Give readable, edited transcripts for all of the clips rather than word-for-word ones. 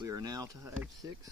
We are now to Hive 6.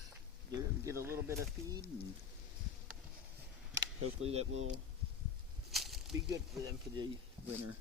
They're going to get a little bit of feed, and hopefully that will be good for them for the winter.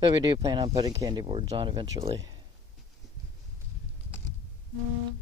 But we do plan on putting candy boards on eventually.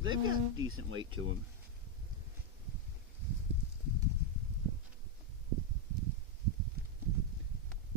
They've got decent weight to them.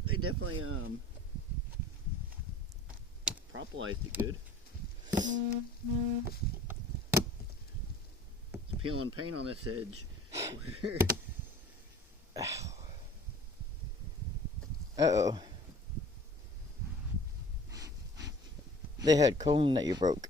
They definitely propolized it good. It's peeling paint on this edge. Uh-oh. They had comb that you broke.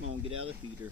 Come on, get out of the feeder.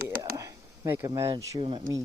Yeah, make them mad and shoo them at me.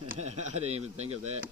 I didn't even think of that.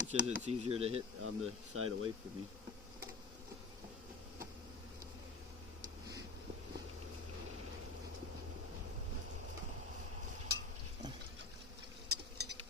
It's just it's easier to hit on the side away from me.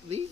These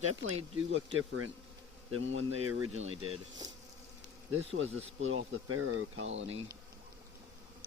definitely do look different than when they originally did. This was a split off the Pharaoh colony,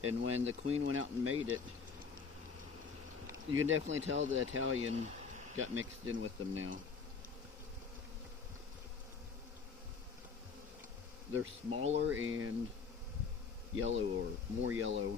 and when the queen went out and made it, you can definitely tell the Italian got mixed in with them now. They're smaller and yellow, or more yellow.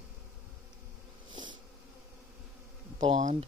Blonde.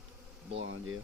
Blonde, yeah.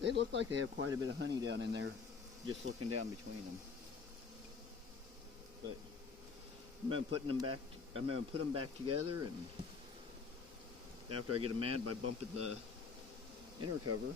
They look like they have quite a bit of honey down in there, just looking down between them. But I'm gonna put them back together, and after I get them mad by bumping the inner cover.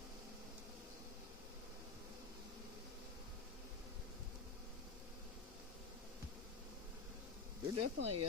They're definitely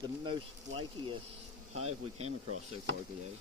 the most flightiest hive we came across so far today.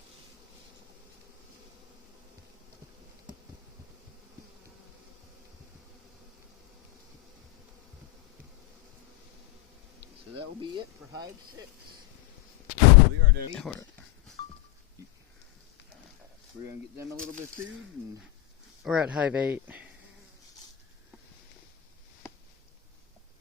So that will be it for Hive 6. We are to we're going to get them a little bit of food. And we're at Hive 8.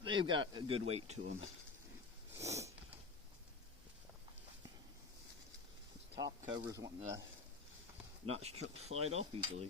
They've got a good weight to them. This top cover's wanting to not slide off easily.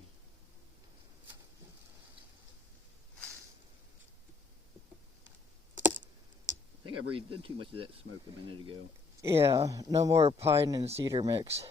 I think I breathed in too much of that smoke a minute ago. Yeah, no more pine and cedar mix.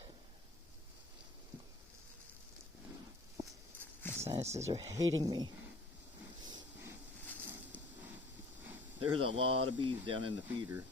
My sinuses are hating me. There's a lot of bees down in the feeder.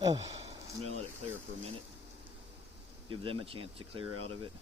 Oh. I'm going to let it clear for a minute. Give them a chance to clear out of it.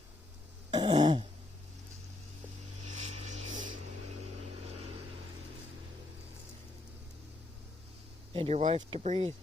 And your wife to breathe.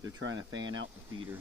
They're trying to fan out the feeder.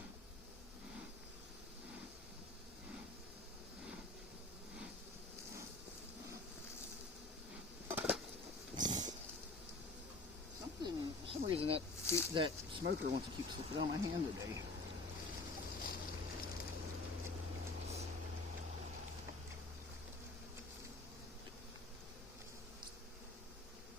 For some reason that smoker wants to keep slipping on my hand today.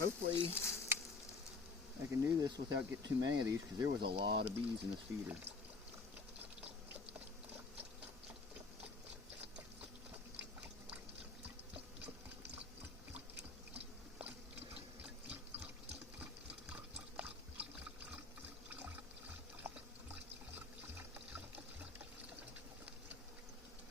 Hopefully I can do this without getting too many of these, because there was a lot of bees in this feeder.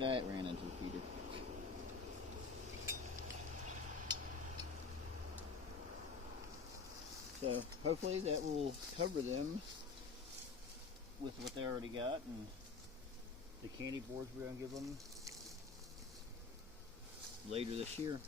It ran into the feeder. So hopefully that will cover them with what they already got, and the candy boards we're going to give them later this year.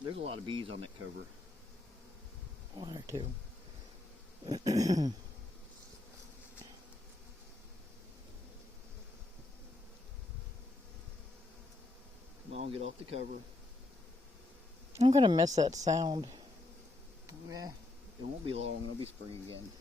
There's a lot of bees on that cover. One or two. Come on, get off the cover. I'm gonna miss that sound. Yeah, it won't be long. It'll be spring again.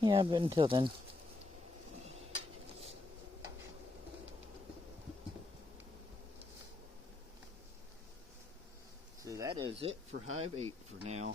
Yeah, but until then. So that is it for Hive 8 for now.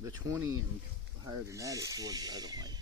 The 20 and higher than that is what I don't like.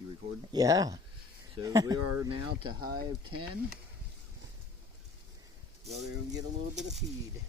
You recording? Yeah. So we are now to Hive 10. So they're going to get a little bit of feed.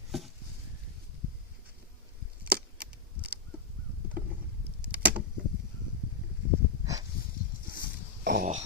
Oh.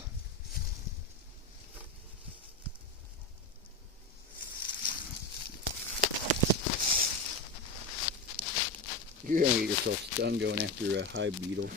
You're going to get yourself stung going after a hive beetle.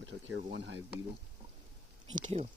I took care of one hive beetle. Me too.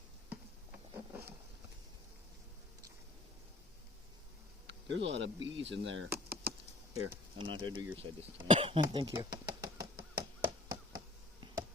There's a lot of bees in there. Here, I'm not going to do your side this time. Thank you.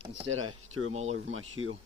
Instead, I threw them all over my shoe.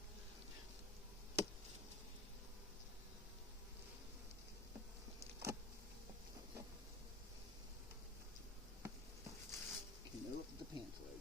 Came up with the pants leg.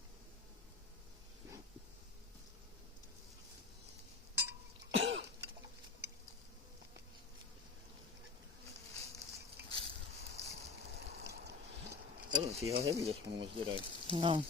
I didn't see how heavy this one was, did I? No.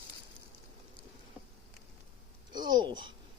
Oh,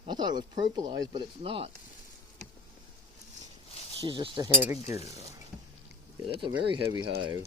I thought it was propolized, but it's not. She's just a heavy girl. Yeah, that's a very heavy hive.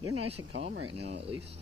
They're nice and calm right now, at least.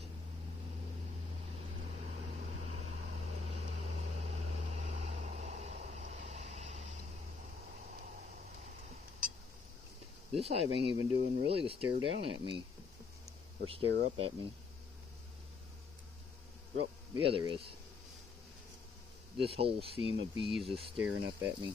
This hive ain't even doing really to stare down at me. Or stare up at me. Oh, yeah, there is. This whole seam of bees is staring up at me.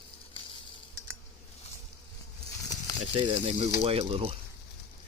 I say that and they move away a little.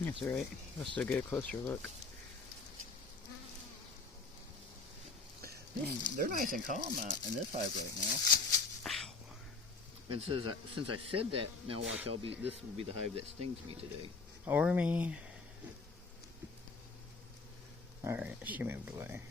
That's alright. Let's still get a closer look. They're nice and calm out in this hive right now. Ow. And since I said that, now watch, this will be the hive that stings me today. Or me. Alright, she moved away.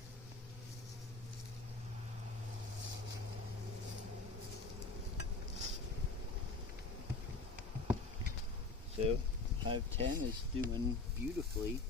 So, Hive 10 is doing beautifully.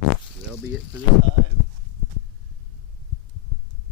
So that'll be it for this hive.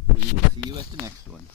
We will see you at the next one.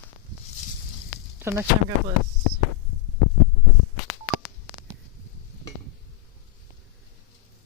Till next time, God bless.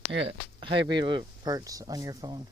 I got high beetle parts on your phone.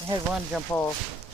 I had one jump off.